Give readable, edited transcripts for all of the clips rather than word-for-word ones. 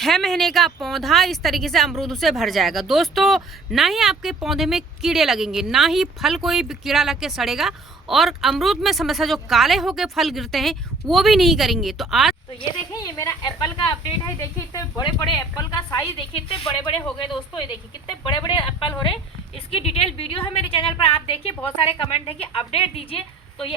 6 महीने का पौधा इस तरीके से अमरूद से भर जाएगा। दोस्तों, ना ही आपके पौधे में कीड़े लगेंगे, ना ही फल कोई कीड़ा लग के सड़ेगा, और अमरूद में समस्या जो काले होके फल गिरते हैं वो भी नहीं करेंगे। तो आज तो ये देखें, ये मेरा एप्पल का अपडेट है। देखिए इतने बड़े बड़े एप्पल का साइज देखिए, इतने बड़े बड़े हो गए दोस्तों। ये देखिए कितने बड़े बड़े एप्पल हो रहे हैं। इसकी डिटेल वीडियो है मेरे चैनल पर, आप देखिए। बहुत सारे कमेंट है कि अपडेट दीजिए, तो ये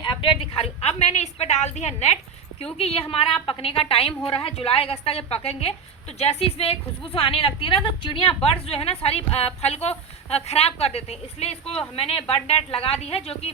अपडेट दिखा रही हूँ। अब मैंने इस पर डाल दिया नेट, क्योंकि ये हमारा पकने का टाइम हो रहा है। जुलाई अगस्त तक पकेंगे, तो जैसे इसमें खुशबू आने लगती है ना, तो चिड़ियाँ बर्ड्स जो है ना सारी फल को खराब कर देते हैं। इसलिए इसको मैंने बर्ड नेट लगा दी है, जो कि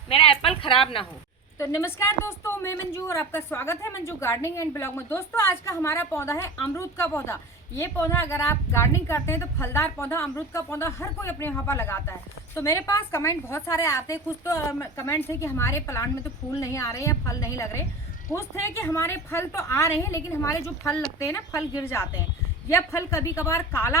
मेरा एप्पल खराब ना हो। तो नमस्कार दोस्तों, मैं मंजू और आपका स्वागत है मंजू गार्डनिंग एंड ब्लॉग में। दोस्तों, आज का हमारा पौधा है अमरूद का पौधा। ये पौधा अगर आप गार्डनिंग करते हैं तो फलदार पौधा, अमरूद का पौधा हर कोई अपने यहाँ पर लगाता है। तो मेरे पास कमेंट बहुत सारे आते हैं। कुछ तो कमेंट थे कि हमारे प्लांट में तो फूल नहीं आ रहे या फल नहीं लग रहे। कुछ थे कि हमारे फल तो आ रहे हैं, लेकिन हमारे जो फल लगते हैं ना, फल गिर जाते हैं। यह फल कभी कभार काला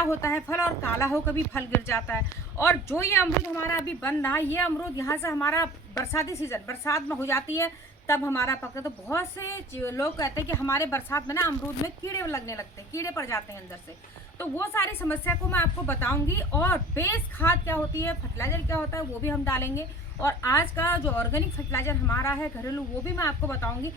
होता है फल, और काला हो कभी फल गिर जाता है। और जो ये अमरूद हमारा अभी बन रहा है, ये अमरूद यहाँ से हमारा बरसाती सीजन, बरसात में हो जाती है तब हमारा पकता। तो बहुत से लोग कहते हैं कि हमारे बरसात में ना अमरूद में कीड़े लगने लगते हैं, कीड़े पड़ जाते हैं अंदर से। तो वो सारी समस्या को मैं आपको बताऊंगी, और बेस खाद क्या होती है, फर्टिलाइजर क्या होता है, वो भी हम डालेंगे। और आज का जो ऑर्गेनिक फर्टिलाइजर हमारा है घरेलू, वो भी मैं आपको बताऊंगी।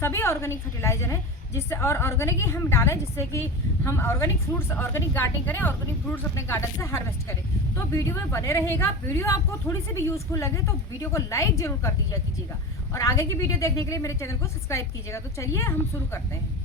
सभी ऑर्गेनिक फर्टिलाइजर है, जिससे और ऑर्गेनिक ही हम डालें, जिससे कि हम ऑर्गेनिक फ्रूट्स, ऑर्गेनिक गार्डनिंग करें, ऑर्गेनिक फ्रूट्स अपने गार्डन से हार्वेस्ट करें। तो वीडियो में बने रहेगा। वीडियो आपको थोड़ी सी भी यूजफुल लगे तो वीडियो को लाइक जरूर कर कीजिएगा, और आगे की वीडियो देखने के लिए मेरे चैनल को सब्सक्राइब कीजिएगा। तो चलिए हम शुरू करते हैं।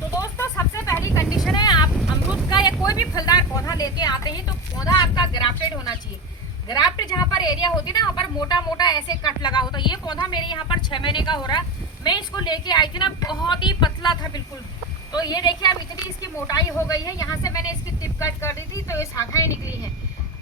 तो दोस्तों, सबसे पहली कंडीशन है, आप अमरूद का या कोई भी फलदार पौधा लेके आते हैं तो पौधा आपका ग्राफ्टेड होना चाहिए। ग्राफ्ट जहाँ पर एरिया होती है ना, वहाँ पर मोटा मोटा ऐसे कट लगा होता है। ये पौधा मेरे यहाँ पर 6 महीने का हो रहा है। मैं इसको लेके आई थी ना, बहुत ही पतला था बिल्कुल। तो ये देखिए अब इतनी इसकी मोटाई हो गई है। यहाँ से मैंने इसकी टिप कट कर दी थी, तो ये शाखाएं निकली हैं।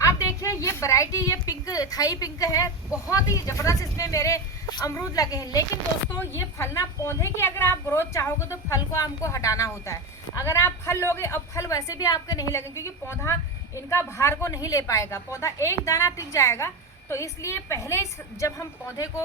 अब देखिए ये वैरायटी, ये पिंक, थाई पिंक है, बहुत ही जबरदस्त इसमें मेरे अमरूद लगे हैं। लेकिन दोस्तों, ये फल ना, पौधे की अगर आप ग्रोथ चाहोगे तो फल को हमको हटाना होता है। अगर आप फल लोगे, अब फल वैसे भी आपके नहीं लगे, क्योंकि पौधा इनका भार को नहीं ले पाएगा, पौधा एक दाना टिक जाएगा। तो इसलिए पहले जब हम पौधे को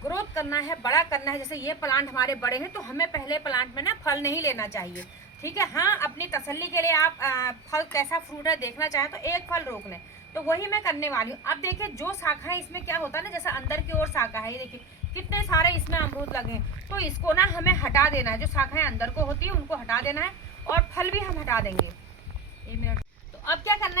ग्रोथ करना है, बड़ा करना है, जैसे ये प्लांट हमारे बड़े हैं, तो हमें पहले प्लांट में ना फल नहीं लेना चाहिए, ठीक है। हाँ, अपनी तसल्ली के लिए आप फल कैसा फ्रूट है देखना चाहें तो एक फल रोक लें, तो वही मैं करने वाली हूँ। अब देखिए जो शाखा है, इसमें क्या होता है ना, जैसे अंदर की ओर शाखा है, ये देखिए कितने सारे इसमें अमरूद लगे हैं। तो इसको ना हमें हटा देना है, जो शाखाएं अंदर को होती है उनको हटा देना है, और फल भी हम हटा देंगे। 1 मिनट। तो अब क्या करना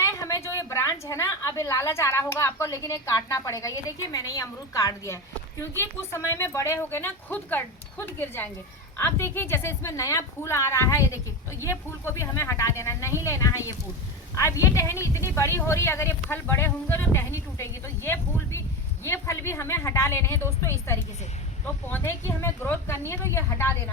है, हमें जो ये ब्रांच है ना, अब ये लालच आ रहा होगा आपको, लेकिन ये काटना पड़ेगा। ये देखिए मैंने ये अमरूद काट दिया है, क्योंकि कुछ समय में बड़े हो गए ना, खुद गिर जाएंगे। अब देखिए जैसे इसमें नया फूल आ रहा है, ये देखिए, तो ये फूल को भी हमें हटा देना, नहीं लेना है ये फूल। अब ये टहनी इतनी बड़ी हो रही है, अगर ये फल बड़े होंगे तो टहनी टूटेगी, तो ये फूल भी, ये फल भी हमें हटा लेने हैं दोस्तों, इस तरीके से। तो पौधे की हमें ग्रोथ करनी है, तो ये हटा देना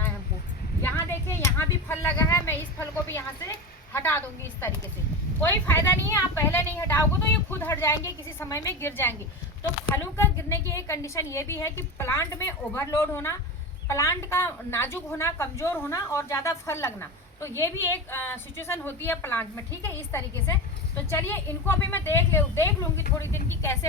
है हमको। यहाँ देखिए, यहाँ भी फल लगा है, मैं इस फल को भी यहाँ से हटा दूंगी इस तरीके से। कोई फायदा नहीं है, आप पहले नहीं हटाओगे तो ये खुद हट जाएंगे, किसी समय में गिर जाएंगे। तो फलों का गिरने की एक कंडीशन ये भी है कि प्लांट में ओवरलोड होना, प्लांट का नाजुक होना, कमजोर होना, और ज़्यादा फल लगना। तो ये भी एक सिचुएशन होती है प्लांट में, ठीक है, इस तरीके से। तो चलिए इनको अभी मैं देख लूँगी थोड़ी दिन की, कैसे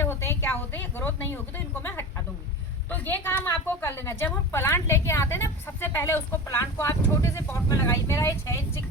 होते हैं, क्या होते हैं। ग्रोथ नहीं होगी तो इनको मैं हटा दूँगी। तो ये काम आपको कर लेना। जब हम प्लांट लेके आते हैं ना, सबसे पहले उसको, प्लांट को आप छोटे से पॉट में लगाइए। मेरा ये 6 इंच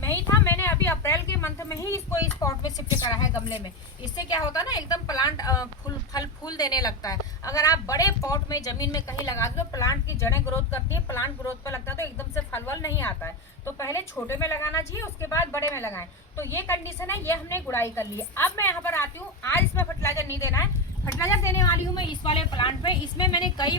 में ही था, मैंने अभी अप्रैल के मंथ में ही इसको इस पॉट में शिफ्ट करा है, गमले में। इससे क्या होता है ना, एकदम प्लांट फूल देने लगता है। अगर आप बड़े पॉट में जमीन में कहीं लगा दो, तो प्लांट की जड़ें ग्रोथ करती है, प्लांट ग्रोथ पर लगता है, तो एकदम से फल वल नहीं आता है। तो पहले छोटे में लगाना चाहिए, उसके बाद बड़े में लगाएं। तो ये कंडीशन है, ये हमने गुड़ाई कर ली है। अब मैं यहाँ पर आती हूँ, आज इसमें फर्टिलाइजर नहीं देना है, फर्टिलाइजर देने वाली हूँ मैं इस वाले प्लांट पे। इसमें मैंने कई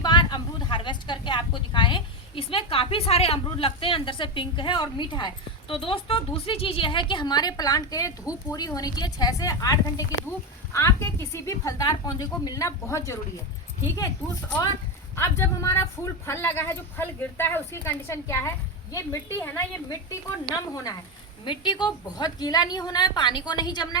बार अमरूद हार्वेस्ट करके आपको दिखाए हैं। इसमें काफ़ी सारे अमरूद लगते हैं, अंदर से पिंक है और मीठा है। तो दोस्तों, दूसरी चीज़ यह है कि हमारे प्लांट के धूप पूरी होनी चाहिए, 6 से 8 घंटे की धूप आपके किसी भी फलदार पौधे को मिलना बहुत ज़रूरी है, ठीक है। और अब जब हमारा फूल फल लगा है, जो फल गिरता है, उसकी कंडीशन क्या है, ये मिट्टी है ना, ये मिट्टी को नम होना है। मिट्टी को बहुत गीला नहीं होना है, पानी को नहीं जमना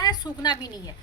है, सूखना भी नहीं है।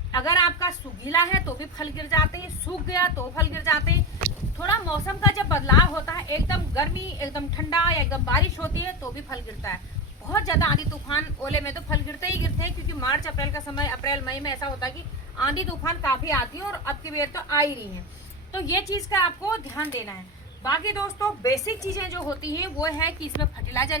अगर आपका गीला है तो भी फल गिर जाते हैं, सूख गया तो फल गिर जाते हैं। थोड़ा मौसम का जब बदलाव होता है, एकदम गर्मी, एकदम ठंडा, या एकदम बारिश होती है, तो भी फल गिरता है। बहुत ज़्यादा आंधी तूफान ओले में तो फल गिरते ही गिरते हैं, क्योंकि मार्च अप्रैल का समय, अप्रैल मई में ऐसा होता है कि आंधी तूफान काफ़ी आती है, और अब की बेर तो आ ही रही है। तो ये चीज़ का आपको ध्यान देना है। बाकी दोस्तों बेसिक चीजें जो होती हैं वो है कि इसमें फर्टिलाइजर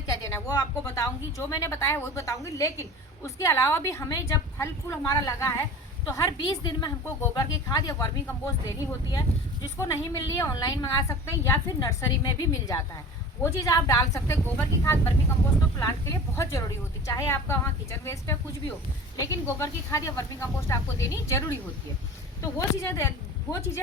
क्या देना है वो आपको बताऊंगी, जो मैंने बताया वही बताऊंगी। लेकिन उसके अलावा भी हमें जब फल फूल हमारा लगा है तो हर 20 दिन में हमको गोबर की खाद या वर्मी कंपोस्ट देनी होती है। जिसको नहीं मिल रही है ऑनलाइन मंगा सकते हैं या फिर नर्सरी में भी मिल जाता है, वो चीज़ आप डाल सकते हैं। गोबर की खाद वर्मी कंपोस्ट तो प्लांट के लिए बहुत जरूरी होती है, चाहे आपका वहाँ किचन वेस्ट है कुछ भी हो, लेकिन गोबर की खाद या वर्मी कंपोस्ट आपको देनी जरूरी होती है। तो वो चीज़ें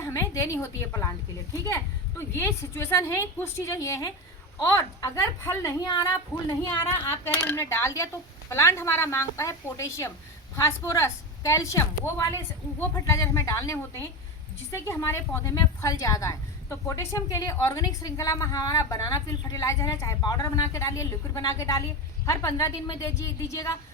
हमें देनी होती है प्लांट के लिए, ठीक है। तो ये सिचुएशन है, कुछ चीज़ें ये हैं। और अगर फल नहीं आ रहा, फूल नहीं आ रहा, आप कह रहे हैं हमने डाल दिया, तो प्लांट हमारा मांगता है पोटेशियम, फास्फोरस, कैल्शियम, वो फर्टिलाइजर हमें डालने होते हैं जिससे कि हमारे पौधे में फल ज़्यादा है। तो पोटेशियम के लिए ऑर्गेनिक श्रृंखला में हमारा बनाना फील फर्टिलाइजर है, चाहे पाउडर बना के डालिए, लिक्विड बना के डालिए, हर 15 दिन में दीजिएगा।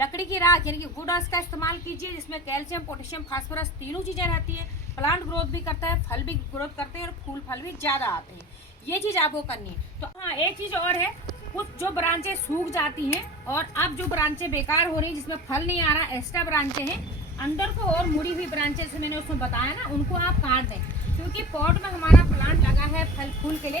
लकड़ी की राख यानी कि वुड डस्ट का इस्तेमाल कीजिए, जिसमें कैल्शियम, पोटेशियम, फास्फोरस तीनों चीज़ें रहती है। प्लांट ग्रोथ भी करता है, फल भी ग्रोथ करते हैं और फूल फल भी ज़्यादा आते हैं। ये चीज़ आपको करनी है। तो हाँ, एक चीज़ और है, कुछ जो ब्रांचें सूख जाती हैं और अब जो ब्रांचें बेकार हो रही हैं जिसमें फल नहीं आ रहा, एक्स्ट्रा ब्रांचें हैं अंदर को और मुड़ी हुई ब्रांचेस से मैंने उसमें बताया ना, उनको आप काट दें। क्योंकि पॉट में हमारा प्लांट लगा है फल फूल के लिए,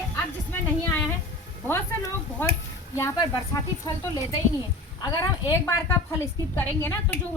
अब जिसमें नहीं आया है, बहुत से लोग यहाँ पर बरसाती फल तो लेते ही नहीं है। अगर हम एक बार का फल स्किप करेंगे ना, तो जो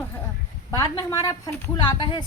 बाद में हमारा फल फूल आता है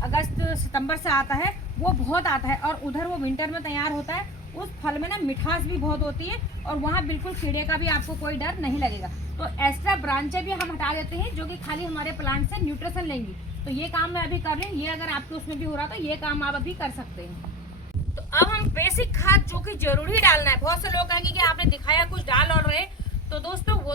अगस्त सितंबर से आता है, वो बहुत आता है और उधर वो विंटर में तैयार होता है। उस फल में ना मिठास भी बहुत होती है और वहाँ बिल्कुल कीड़े का भी आपको कोई डर नहीं लगेगा। तो एक्स्ट्रा ब्रांचें भी हम हटा देते हैं जो कि खाली हमारे प्लांट से न्यूट्रिशन लेंगी। तो ये काम मैं अभी कर रही हूँ, ये अगर आपके उसमें भी हो रहा तो ये काम आप अभी कर सकते हैं। तो अब हम बेसिक खाद जो कि जरूरी डालना है, बहुत से लोग कहेंगे कि आपने दिखाया कुछ डाल और रहे, तो दोस्तों वो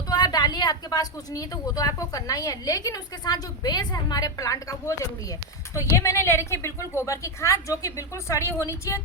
तो आप डालिए, आपके पास कुछ नहीं है तो वो तो आपको करना ही है, लेकिन उसके साथ जो बेस है हमारे प्लांट का वो जरूरी है। तो ये मैंने ले रखी है बिल्कुल गोबर की खाद, जो कि बिल्कुल सड़ी होनी चाहिए,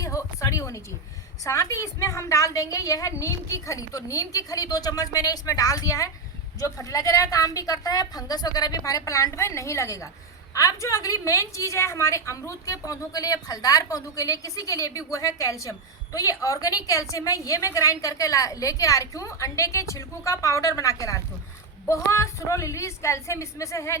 सड़ी होनी चाहिए। साथ ही इसमें हम डाल देंगे, यह है नीम की खली। तो नीम की खली 2 चम्मच मैंने इसमें डाल दिया है, जो फर्टिलाइजर का काम भी करता है, फंगस वगैरह भी हमारे प्लांट में नहीं लगेगा। अब जो अगली मेन चीज है हमारे अमरूद के पौधों के लिए, फलदार पौधों के लिए, किसी के लिए भी, वो है कैल्शियम। तो ये ऑर्गेनिक कैल्शियम है, ये मैं ग्राइंड करके लेके आ रखी हूँ, अंडे के छिलकों का पाउडर बना के ला रखी हूँ। बहुत स्लो रिलीज कैल्शियम इसमें से है,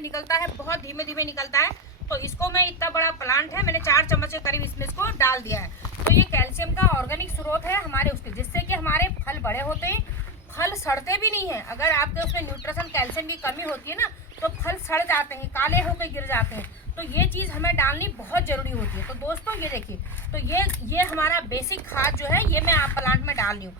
निकलता है, बहुत धीमे धीमे निकलता है। तो इसको मैं, इतना बड़ा प्लांट है, मैंने 4 चम्मच के करीब इसमें इसको डाल दिया है। तो ये कैल्शियम का ऑर्गेनिक स्रोत है हमारे उसके, जिससे कि हमारे फल बड़े होते हैं, फल सड़ते भी नहीं है। अगर आपके उसमें न्यूट्रिशन कैल्शियम की कमी होती है ना, तो फल सड़ जाते हैं, काले होकर गिर जाते हैं। तो ये चीज़ हमें डालनी बहुत ज़रूरी होती है। तो दोस्तों ये देखिए, तो ये हमारा बेसिक खाद जो है, ये मैं आप प्लांट में डाल रही हूँ।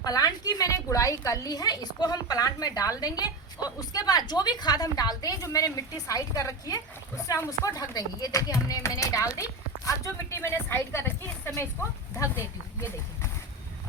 प्लांट की मैंने गुड़ाई कर ली है, इसको हम प्लांट में डाल देंगे और उसके बाद जो भी खाद हम डालते हैं, जो मैंने मिट्टी साइड कर रखी है, उससे हम उसको ढक देंगे। ये देखिए मैंने डाल दी। अब जो मिट्टी मैंने साइड कर रखी है, इससे मैं इसको ढक देती हूँ। ये देखिए,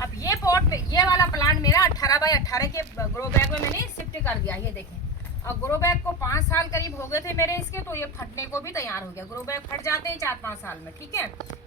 अब ये पॉट में, ये वाला प्लांट मेरा 18 बाई 18 के ग्रो बैग में मैंने शिफ्ट कर दिया। ये देखें, और ग्रो बैग को 5 साल करीब हो गए थे मेरे इसके, तो ये फटने को भी तैयार हो गया। ग्रो बैग फट जाते हैं 4-5 साल में, ठीक है।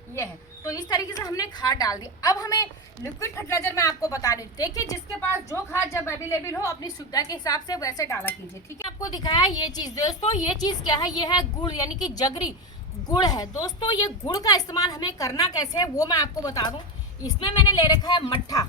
ये है, तो इस तरीके से हमने खाद डाल दी। अब हमें लिक्विड फर्टिलाइजर मैं आपको बता रही हूँ। देखिए, जिसके पास जो खाद जब अवेलेबल हो, अपनी सुविधा के हिसाब से वैसे डाला कीजिए, ठीक है। आपको दिखाया ये चीज दोस्तों, ये चीज क्या है, ये है गुड़, यानी कि जगरी गुड़ है। दोस्तों ये गुड़ का इस्तेमाल हमें करना कैसे है वो मैं आपको बता दूं। इसमें मैंने ले रखा है मट्ठा।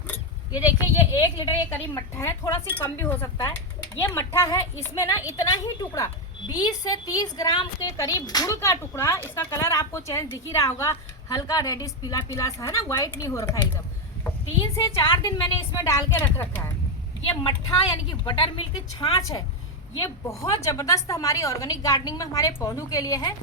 ये देखिए, ये 1 लीटर के करीब मट्ठा है, थोड़ा सी कम भी हो सकता है। ये मट्ठा है, इसमें ना इतना ही टुकड़ा, 20 से 30 ग्राम के करीब गुड़ का टुकड़ा। इसका कलर आपको चेंज दिख ही रहा होगा, हल्का रेडिश पीला पीला सा है ना, व्हाइट नहीं हो रखा है एकदम। 3 से 4 दिन मैंने इसमें डाल के रख रखा है। ये मट्ठा यानी कि बटर मिल्क छाछ है, ये बहुत जबरदस्त हमारी ऑर्गेनिक गार्डनिंग में हमारे पौधों के लिए है।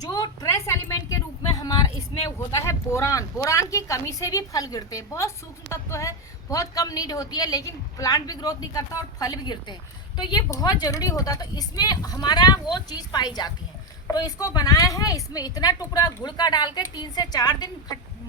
जो ट्रेस एलिमेंट के रूप में हमारा इसमें होता है बोरान। बोरान की कमी से भी फल गिरते हैं, बहुत सूक्ष्म तत्व है, बहुत कम नीड होती है, लेकिन प्लांट भी ग्रोथ नहीं करता और फल भी गिरते हैं। तो ये बहुत जरूरी होता है, तो इसमें हमारा वो चीज़ पाई जाती है। तो इसको बनाया है, इसमें इतना टुकड़ा गुड़ का डाल के 3 से 4 दिन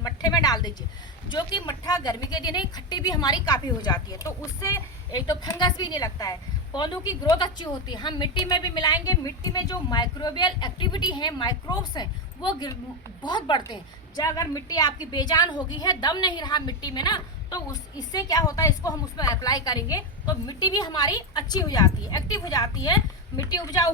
मट्ठे में डाल दीजिए, जो कि मट्ठा गर्मी के दिन खट्टी भी हमारी काफ़ी हो जाती है। तो उससे एक तो फंगस भी नहीं लगता है, पौधों की ग्रोथ अच्छी होती है। हम मिट्टी में भी मिलाएंगे, मिट्टी में जो माइक्रोबियल एक्टिविटी है, माइक्रोब्स हैं, वो बहुत बढ़ते हैं। जब अगर मिट्टी आपकी बेजान होगी है, दम नहीं रहा मिट्टी में ना, तो इससे क्या होता है, इसको हम उसमें अप्लाई करेंगे तो मिट्टी भी हमारी अच्छी हो जाती है, एक्टिव हो जाती है, मिट्टी उपजाऊ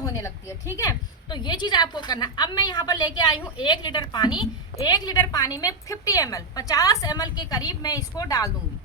होने लगती है, ठीक है। तो ये चीज़ आपको करना। अब मैं यहाँ पर लेके आई हूँ 1 लीटर पानी। 1 लीटर पानी में 50 ml 50 ml के करीब मैं इसको डाल दूंगी।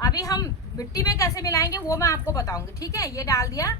अभी हम मिट्टी में कैसे मिलाएंगे वो मैं आपको बताऊंगी, ठीक है। ये डाल दिया,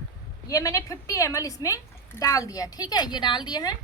ये मैंने 50 ml इसमें डाल दिया, ठीक है, ये डाल दिया है।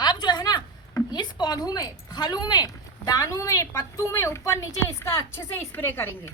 अब जो है ना, इस पौधों में, फलों में दानों में, पत्तों में, ऊपर नीचे इसका अच्छे से स्प्रे करेंगे,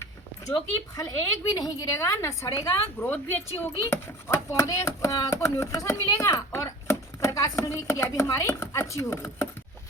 जो कि फल एक भी नहीं गिरेगा, न सड़ेगा, ग्रोथ भी अच्छी होगी और पौधे को न्यूट्रिशन मिलेगा और प्रकाश संश्लेषण की क्रिया भी हमारी अच्छी होगी।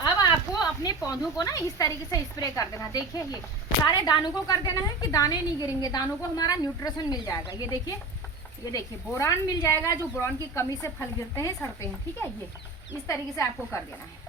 अब आपको अपने पौधों को ना इस तरीके से स्प्रे कर देना। देखिए ये सारे दानों को कर देना है कि दाने नहीं गिरेंगे, दानों को हमारा न्यूट्रिशन मिल जाएगा। ये देखिए बोरान मिल जाएगा, जो बोरान की कमी से फल गिरते हैं, सड़ते हैं। ठीक है, ये इस तरीके से आपको कर देना है।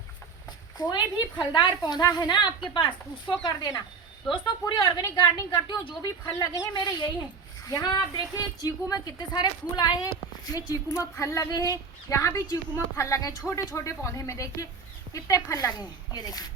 कोई भी फलदार पौधा है ना आपके पास तो उसको कर देना। दोस्तों पूरी ऑर्गेनिक गार्डनिंग करती हूँ, जो भी फल लगे हैं मेरे यही हैं। यहाँ आप देखिए चीकू में कितने सारे फूल आए हैं, ये चीकू में फल लगे हैं, यहाँ भी चीकू में फल लगे हैं, छोटे छोटे पौधे में देखिए कितने फल लगे हैं। ये देखिए,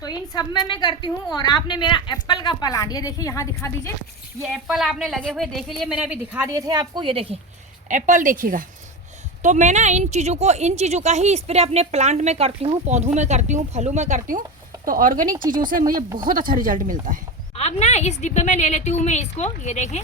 तो इन सब में मैं करती हूँ। और आपने मेरा एप्पल का प्लांट, ये देखिए यहाँ दिखा दीजिए, ये एप्पल आपने लगे हुए देख लिए, मैंने अभी दिखा दिए थे आपको। ये देखिए एप्पल देखिएगा। तो मैं ना इन चीज़ों का ही स्प्रे अपने प्लांट में करती हूँ, पौधों में करती हूँ, फलों में करती हूँ। तो ऑर्गेनिक चीज़ों से मुझे बहुत अच्छा रिजल्ट मिलता है। अब ना इस डिब्बे में ले लेती हूँ मैं इसको। ये देखें,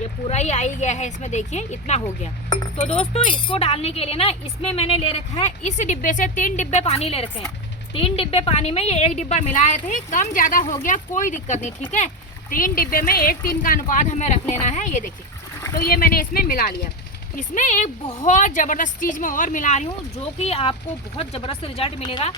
ये पूरा ही आ ही गया है, इसमें देखिए इतना हो गया। तो दोस्तों इसको डालने के लिए ना इसमें मैंने ले रखा है, इस डिब्बे से 3 डिब्बे पानी ले रखे हैं। 3 डिब्बे पानी में ये 1 डिब्बा मिलाए थे, कम ज़्यादा हो गया कोई दिक्कत नहीं। ठीक है, 3 डिब्बे में 1:3 का अनुपात हमें रख लेना है। ये देखिए, तो ये मैंने इसमें मिला लिया। इसमें एक बहुत ज़बरदस्त चीज़ मैं और मिला रही हूँ, जो कि आपको बहुत ज़बरदस्त रिजल्ट मिलेगा।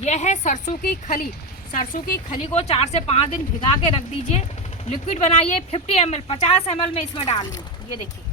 यह है सरसों की खली। सरसों की खली को 4 से 5 दिन भिगा के रख दीजिए, लिक्विड बनाइए 50 ml 50 ml में इसमें डाल दूँ। ये देखिए,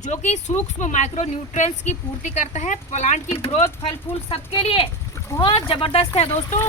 जो कि सूक्ष्म माइक्रो न्यूट्रिएंट्स की पूर्ति करता है, प्लांट की ग्रोथ, फल फूल सबके लिए बहुत ज़बरदस्त है। दोस्तों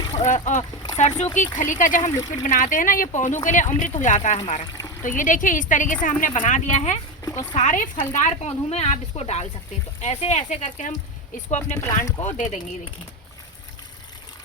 सरसों की खली का जब हम लिक्विड बनाते हैं ना, ये पौधों के लिए अमृत हो जाता है हमारा। तो ये देखिए इस तरीके से हमने बना दिया है, तो सारे फलदार पौधों में आप इसको डाल सकते हैं। तो ऐसे ऐसे करके हम इसको अपने प्लांट को दे देंगे। देखिए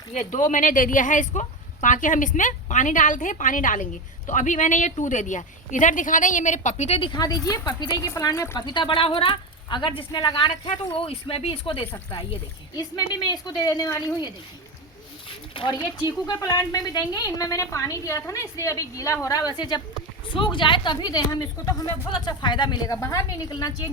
ये 2 मैंने दे दिया है इसको, बाकी हम इसमें पानी डालते हैं, पानी डालेंगे। तो अभी मैंने ये 2 दे दिया। इधर दिखा दें, ये मेरे पपीते दिखा दीजिए। पपीते के प्लांट में पपीता बड़ा हो रहा, अगर जिसने लगा रखा है तो वो इसमें भी इसको दे सकता है। ये देखिए, इसमें भी मैं इसको दे देने वाली हूँ। ये देखिए, और ये चीकू के प्लांट में भी देंगे। इनमें मैंने पानी दिया था ना, इसलिए अभी गीला हो रहा है। वैसे जब सूख जाए तभी दें हम इसको, तो हमें बहुत अच्छा फायदा मिलेगा। बाहर नहीं निकलना चाहिए,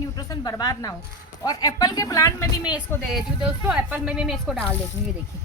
न्यूट्रिशन बर्बाद ना हो। और एप्पल के प्लांट में भी मैं इसको दे देती हूँ। दोस्तों एप्पल में भी मैं इसको डाल देती हूँ। ये देखिए,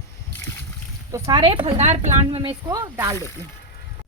तो सारे फलदार प्लांट में मैं इसको डाल देती हूँ।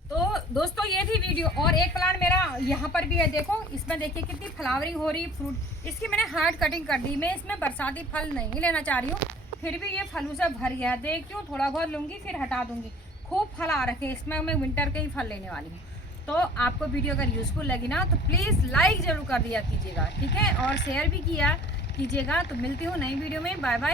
तो दोस्तों ये थी वीडियो। और एक प्लांट मेरा यहाँ पर भी है, देखो इसमें देखिए कितनी फ्लावरिंग हो रही, फ्रूट। इसकी मैंने हार्ड कटिंग कर दी। मैं इसमें बरसाती फल नहीं लेना चाह रही हूँ, फिर भी ये फलों से भर गया। देखती हूँ, थोड़ा बहुत लूँगी फिर हटा दूँगी। खूब फल आ रखे, इसमें मैं विंटर के ही फल लेने वाली हूँ। तो आपको वीडियो अगर यूज़फुल लगी ना, तो प्लीज़ लाइक ज़रूर कर दिया कीजिएगा, ठीक है, और शेयर भी किया कीजिएगा। तो मिलती हूँ नई वीडियो में। Bye bye,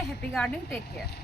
happy gardening, take care.